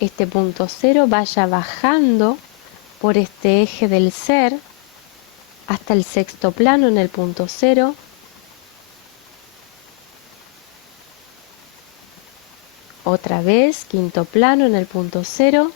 este punto cero, vaya bajando por este eje del ser hasta el sexto plano en el punto cero. Otra vez, quinto plano en el punto cero.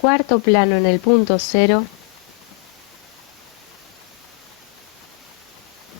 Cuarto plano en el punto cero.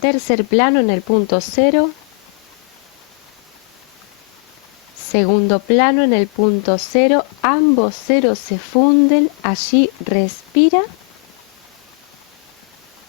Tercer plano en el punto cero. Segundo plano en el punto cero, ambos ceros se funden, allí respira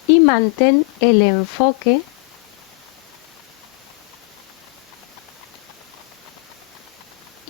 y mantén el enfoque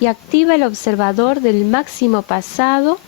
y activa el observador del máximo pasado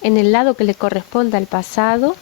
en el lado que le corresponda al pasado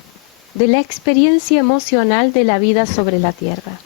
de la experiencia emocional de la vida sobre la Tierra.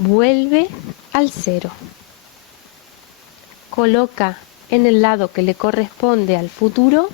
Vuelve al cero. Coloca en el lado que le corresponde al futuro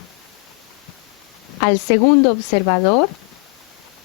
al segundo observador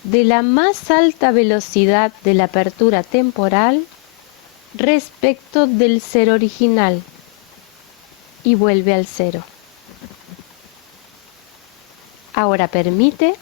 de la más alta velocidad de la apertura temporal respecto del ser original y vuelve al cero. Ahora permite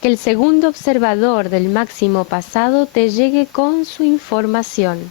que el segundo observador del máximo pasado te llegue con su información.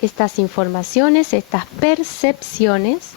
Estas informaciones, estas percepciones,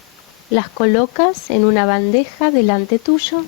las colocas en una bandeja delante tuyo,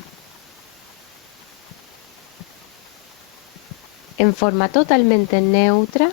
en forma totalmente neutra.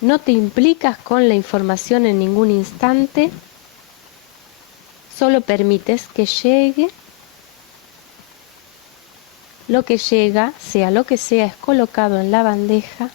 No te implicas con la información en ningún instante, solo permites que llegue. Lo que llega, sea lo que sea, es colocado en la bandeja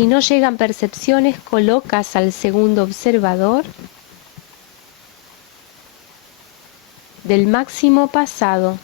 Si no llegan percepciones, colocas al segundo observador del máximo pasado.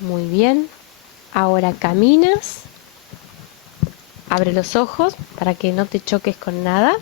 Muy bien. Ahora caminas. Abre los ojos para que no te choques con nada.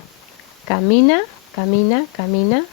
Camina, camina, camina.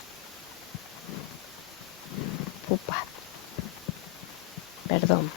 Upa. Perdón.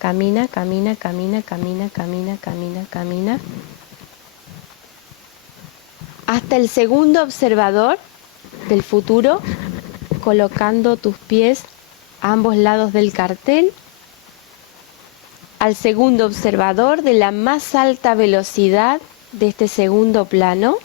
Camina, camina, camina, camina, camina, camina, camina. Hasta el segundo observador del futuro, colocando tus pies a ambos lados del cartel. Al segundo observador de la más alta velocidad de este segundo plano,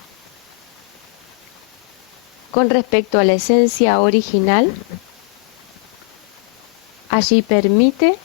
con respecto a la esencia original. Allí permite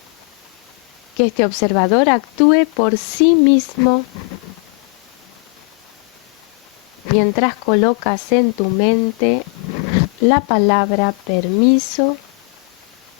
que este observador actúe por sí mismo mientras colocas en tu mente la palabra permiso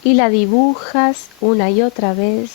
y la dibujas una y otra vez.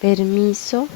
Permiso.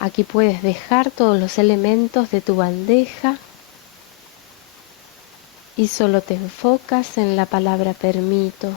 Aquí puedes dejar todos los elementos de tu bandeja y solo te enfocas en la palabra permito.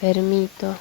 Permito.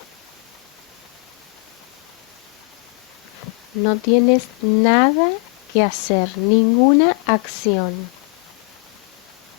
No tienes nada que hacer, ninguna acción.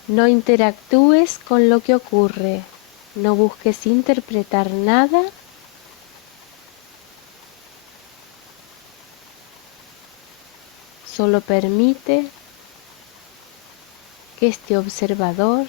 No interactúes con lo que ocurre. No busques interpretar nada. Solo permite que este observador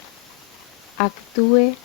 actúe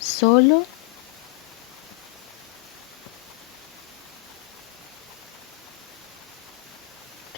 solo .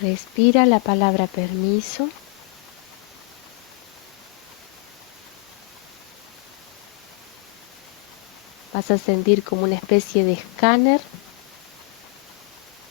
Respira la palabra permiso. Vas a sentir como una especie de escáner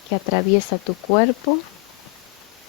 que atraviesa tu cuerpo.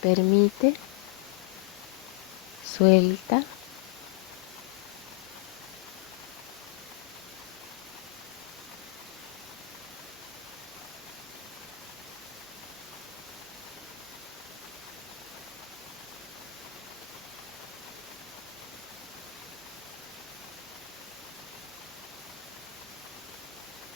Permite. Suelta.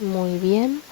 Muy bien.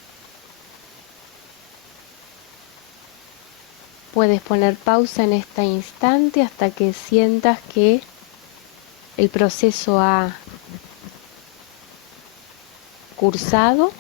Puedes poner pausa en este instante hasta que sientas que el proceso ha cursado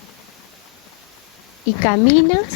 y caminas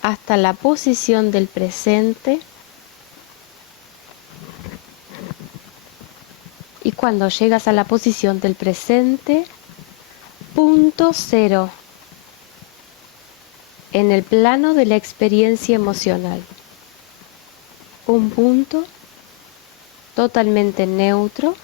hasta la posición del presente. Y cuando llegas a la posición del presente, punto cero en el plano de la experiencia emocional. Un punto totalmente neutro,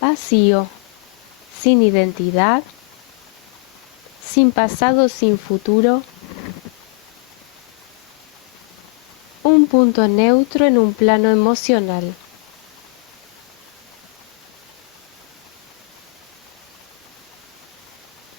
vacío, sin identidad, sin pasado, sin futuro. Un punto neutro en un plano emocional.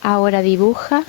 Ahora dibuja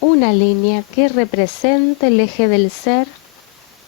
una línea que represente el eje del ser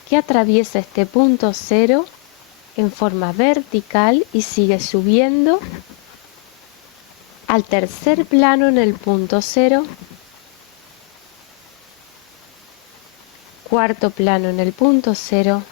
que atraviesa este punto cero en forma vertical y sigue subiendo al tercer plano en el punto cero, cuarto plano en el punto cero,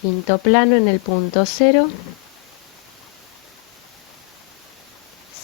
quinto plano en el punto cero,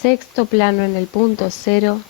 sexto plano en el punto cero,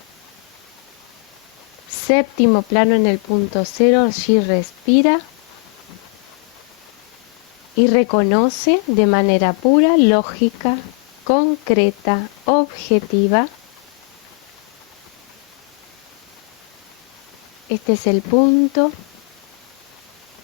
séptimo plano en el punto cero. Allí respira y reconoce de manera pura, lógica, concreta, objetiva, Este es el punto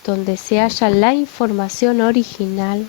donde se halla la información original,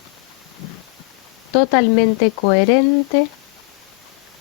totalmente coherente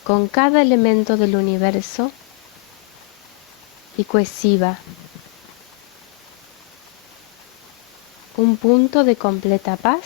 con cada elemento del universo y cohesiva. Un punto de completa paz.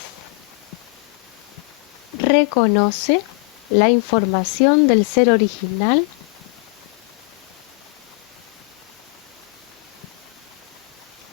Reconoce la información del ser original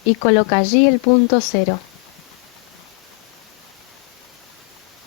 y coloca allí el punto cero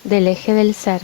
del eje del ser.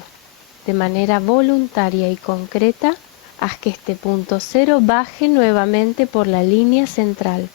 De manera voluntaria y concreta, haz que este punto cero baje nuevamente por la línea central.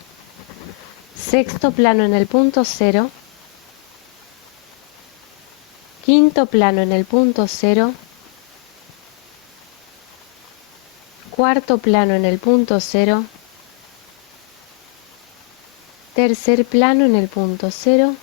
Sexto plano en el punto cero. Quinto plano en el punto cero. Cuarto plano en el punto cero. Tercer plano en el punto cero.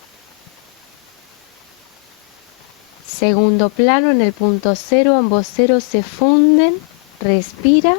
Segundo plano en el punto cero, ambos ceros se funden, respira.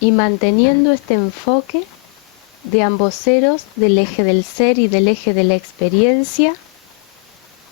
Y manteniendo este enfoque de ambos ceros, del eje del ser y del eje de la experiencia,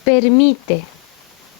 permite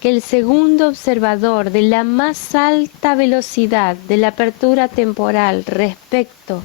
que el segundo observador de la más alta velocidad de la apertura temporal respecto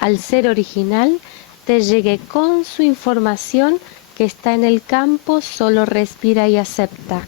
al ser original te llegue con su información que está en el campo. Solo respira y acepta.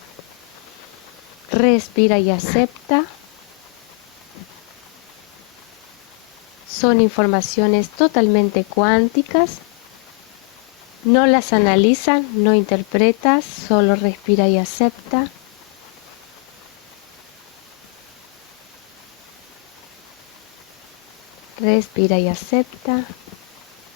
Respira y acepta. Son informaciones totalmente cuánticas. No las analizas, no interpretas, solo respira y acepta. Respira y acepta.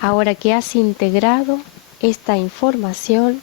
Ahora que has integrado esta información,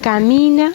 camina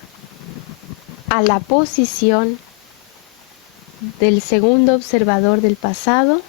a la posición del segundo observador del pasado.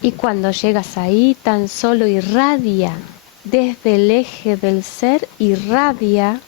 Y cuando llegas ahí, tan solo irradia desde el eje del ser, irradia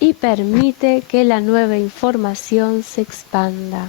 y permite que la nueva información se expanda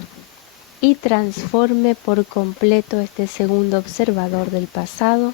y transforme por completo este segundo observador del pasado,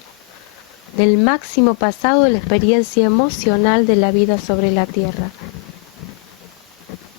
del máximo pasado de la experiencia emocional de la vida sobre la Tierra.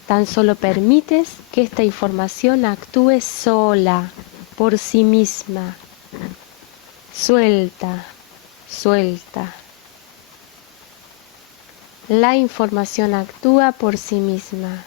Tan solo permites que esta información actúe sola, por sí misma. Suelta, suelta. La información actúa por sí misma.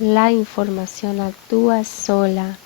La información actúa sola.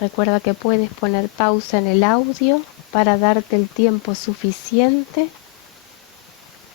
Recuerda que puedes poner pausa en el audio para darte el tiempo suficiente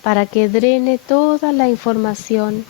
para que drene toda la información,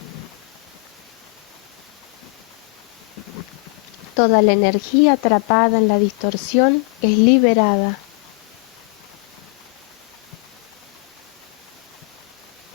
toda la energía atrapada en la distorsión es liberada.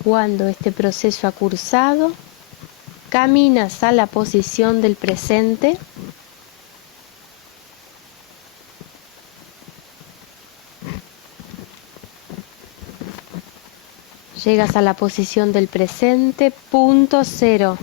Cuando este proceso ha cursado, caminas a la posición del presente. Llegas a la posición del presente, punto cero.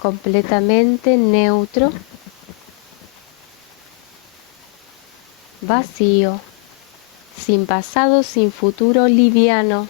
Completamente neutro, vacío, sin pasado, sin futuro, liviano.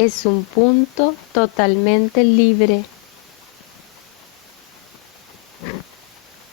es un punto totalmente libre.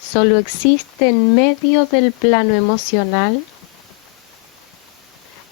Solo existe en medio del plano emocional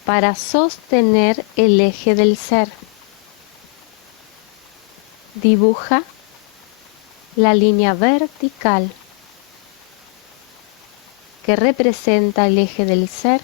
para sostener el eje del ser. Dibuja la línea vertical que representa el eje del ser.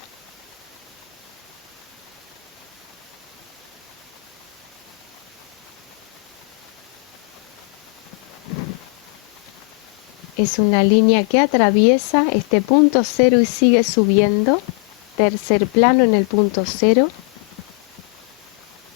Es una línea que atraviesa este punto cero y sigue subiendo. Tercer plano en el punto cero.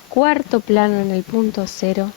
Cuarto plano en el punto cero.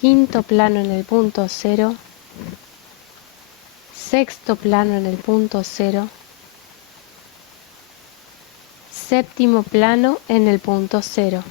Quinto plano en el punto cero. Sexto plano en el punto cero. Séptimo plano en el punto cero.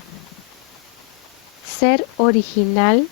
Ser original,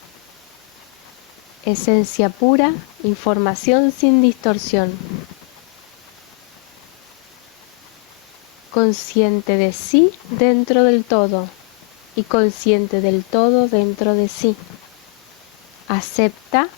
esencia pura, información sin distorsión. Consciente de sí dentro del todo y consciente del todo dentro de sí. Acepta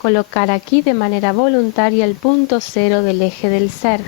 colocar aquí de manera voluntaria el punto cero del eje del ser.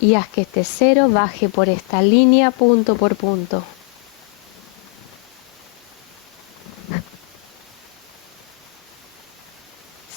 Y haz que este cero baje por esta línea punto por punto.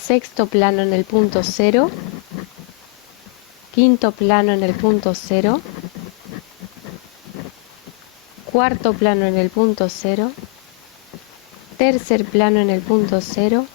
Sexto plano en el punto cero. Quinto plano en el punto cero. Cuarto plano en el punto cero. Tercer plano en el punto cero.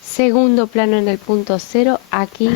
Segundo plano en el punto cero. Aquí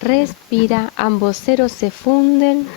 respira, ambos ceros se funden.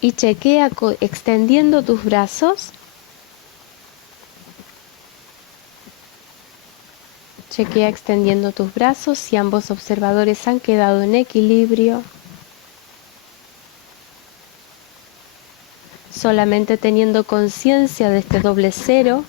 Y chequea extendiendo tus brazos. Chequea extendiendo tus brazos si ambos observadores han quedado en equilibrio. Solamente teniendo conciencia de este doble cero,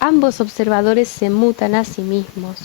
ambos observadores se mutan a sí mismos.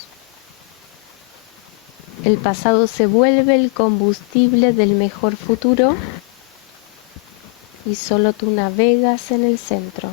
El pasado se vuelve el combustible del mejor futuro y solo tú navegas en el centro.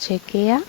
Chequea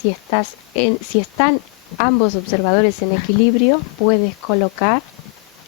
si están ambos observadores en equilibrio, puedes colocar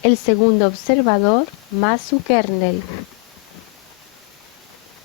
el segundo observador más su kernel.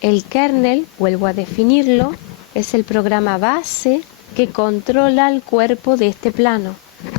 El kernel, vuelvo a definirlo, es el programa base que controla el cuerpo de este plano.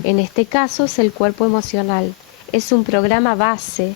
En este caso es el cuerpo emocional. Es un programa base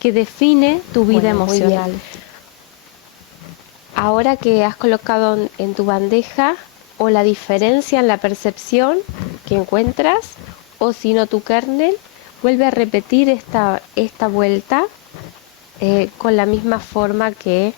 que define tu vida emocional. Ahora que has colocado en tu bandeja o la diferencia en la percepción que encuentras, o si no tu kernel, vuelve a repetir esta vuelta con la misma forma que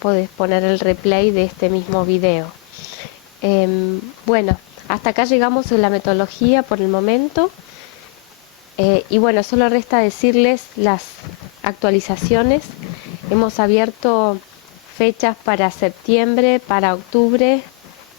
podés poner el replay de este mismo video. Bueno, hasta acá llegamos en la metodología por el momento. Y bueno, solo resta decirles las actualizaciones. Hemos abierto fechas para septiembre, para octubre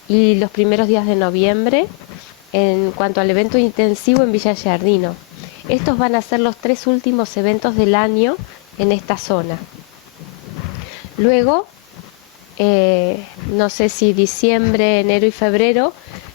y los primeros días de noviembre en cuanto al evento intensivo en Villa Giardino. Estos van a ser los 3 últimos eventos del año en esta zona. Luego, no sé si diciembre, enero y febrero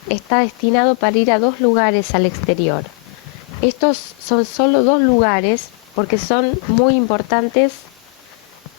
está destinado para ir a 2 lugares al exterior. Estos son solo 2 lugares porque son muy importantes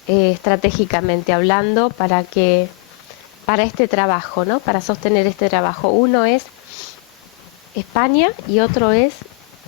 estratégicamente hablando para este trabajo, ¿no? Para sostener este trabajo. Uno es España y otro es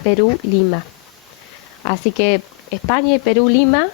Perú, Lima. Así que España y Perú, Lima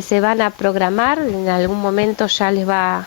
se van a programar, en algún momento ya les va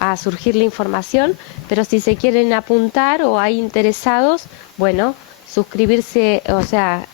a surgir la información, pero si se quieren apuntar o hay interesados, bueno, suscribirse, o sea,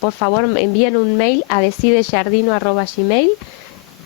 por favor envíen un mail a decidejardino@gmail,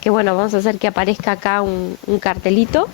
que bueno, vamos a hacer que aparezca acá un cartelito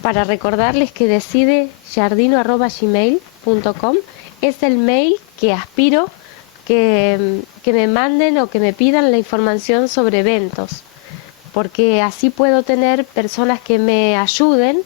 para recordarles que decidejardino@gmail.com es el mail que aspiro que me manden o que me pidan la información sobre eventos, porque así puedo tener personas que me ayuden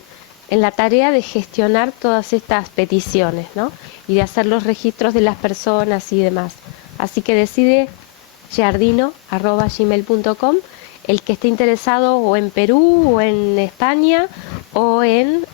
en la tarea de gestionar todas estas peticiones, ¿no? Y de hacer los registros de las personas y demás. Así que decide giardino@gmail.com el que esté interesado o en Perú o en España o en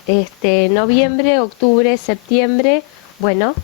noviembre, octubre, septiembre, bueno,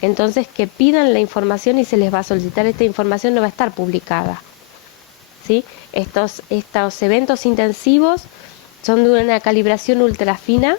entonces que pidan la información y se les va a solicitar. Esta información no va a estar publicada, ¿sí? Estos eventos intensivos son de una calibración ultra fina.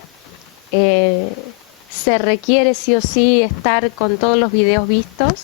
Se requiere sí o sí estar con todos los videos vistos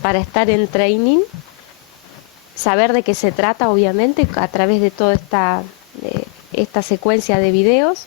para estar en training, saber de qué se trata, obviamente, a través de toda esta secuencia de videos,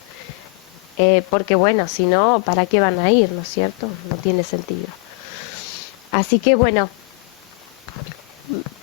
porque bueno, si no, ¿para qué van a ir, no es cierto? No tiene sentido. Así que bueno,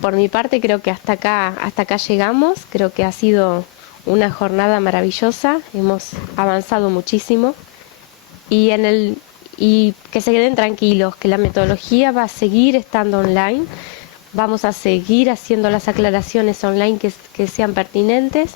por mi parte creo que hasta acá llegamos. Creo que ha sido una jornada maravillosa, hemos avanzado muchísimo y que se queden tranquilos, que la metodología va a seguir estando online. Vamos a seguir haciendo las aclaraciones online que sean pertinentes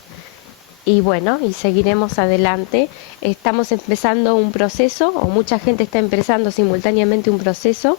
y bueno, y seguiremos adelante. Estamos empezando un proceso, o mucha gente está empezando simultáneamente un proceso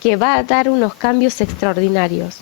que va a dar unos cambios extraordinarios.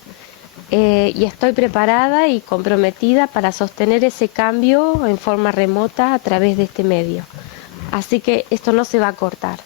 Y estoy preparada y comprometida para sostener ese cambio en forma remota a través de este medio. Así que esto no se va a cortar.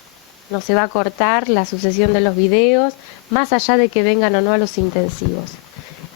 No se va a cortar la sucesión de los videos, más allá de que vengan o no a los intensivos.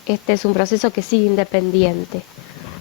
Este es un proceso que sigue independiente.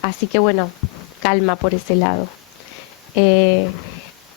Así que bueno, calma por ese lado.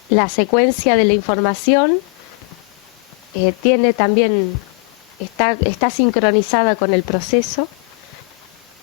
La secuencia de la información tiene también, está sincronizada con el proceso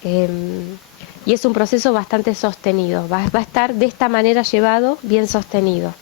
y es un proceso bastante sostenido. Va a estar de esta manera llevado, bien sostenido.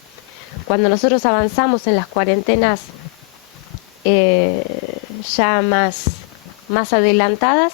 Cuando nosotros avanzamos en las cuarentenas ya más adelantadas,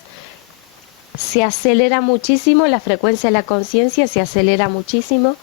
se acelera muchísimo la frecuencia de la conciencia, se acelera muchísimo,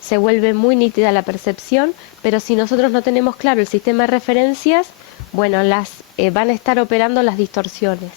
se vuelve muy nítida la percepción, pero si nosotros no tenemos claro el sistema de referencias, bueno, van a estar operando las distorsiones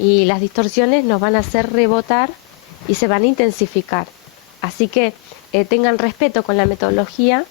y las distorsiones nos van a hacer rebotar y se van a intensificar. Así que tengan respeto con la metodología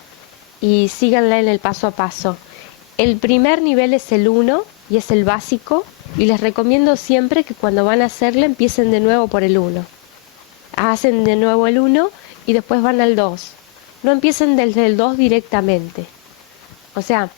y síganla en el paso a paso. El primer nivel es el 1 y es el básico, y les recomiendo siempre que cuando van a hacerla empiecen de nuevo por el 1. Hacen de nuevo el 1 y después van al 2. No empiecen desde el 2 directamente. O sea,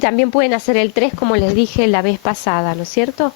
también pueden hacer el 3 como les dije la vez pasada, ¿no es cierto?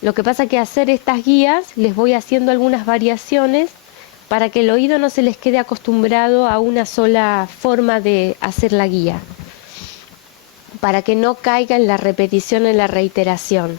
Lo que pasa es que hacer estas guías les voy haciendo algunas variaciones para que el oído no se les quede acostumbrado a una sola forma de hacer la guía, para que no caiga en la repetición, en la reiteración.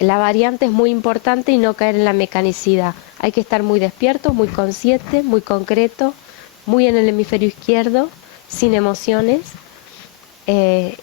La variante es muy importante y no caer en la mecanicidad. Hay que estar muy despierto, muy consciente, muy concreto, muy en el hemisferio izquierdo, sin emociones,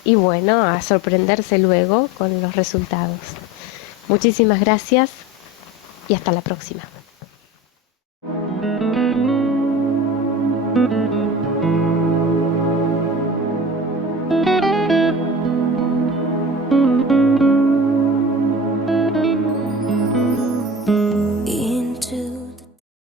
y bueno, a sorprenderse luego con los resultados. Muchísimas gracias y hasta la próxima.